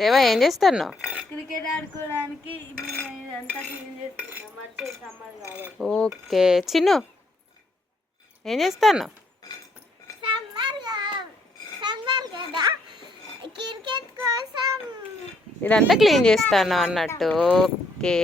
దేవా ఏం చేస్తాను? క్రికెట్ ఆడుకోవడానికి ఇదంతా క్లీన్ చేస్తున్నాం, వచ్చే సమ్మర్ కాబట్టి. ఓకే చిన్ను ఏం చేస్తాను? క్రికెట్ కోసం ఇదంతా క్లీన్ చేస్తాను అన్నట్టు. ఓకే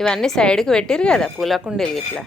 ఇవన్నీ సైడ్కి పెట్టిరు కదా పూల కుండీలు ఇట్లా.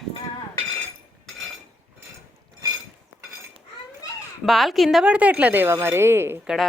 బాల్ కింద పడితే ఎట్లా దేవా మరి ఇక్కడ?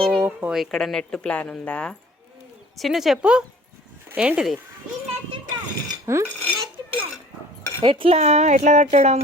ఓహో ఇక్కడ నెట్ ప్లాన్ ఉందా? చిన్ను చెప్పు ఏంటిది? ఎట్లా ఎట్లా కట్టడం?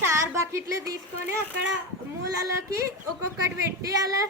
సార్ బకెట్లు తీసుకొని అక్కడ మూలలోకి ఒక్కొక్కటి పెట్టి అలా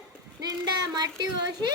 నిండా మట్టి పోసి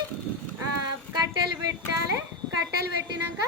కట్టెలు పెట్టాలి. కట్టెలు పెట్టినాక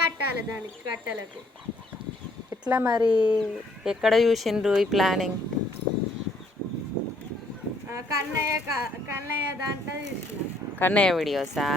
కట్టాలి దానికి కట్టెలకు. ఎట్లా మరి ఎక్కడ చూసిండ్రు ఈ ప్లానింగ్? కన్నయ్య దాంట్లో చూసిన. కన్నయ్య వీడియోసా?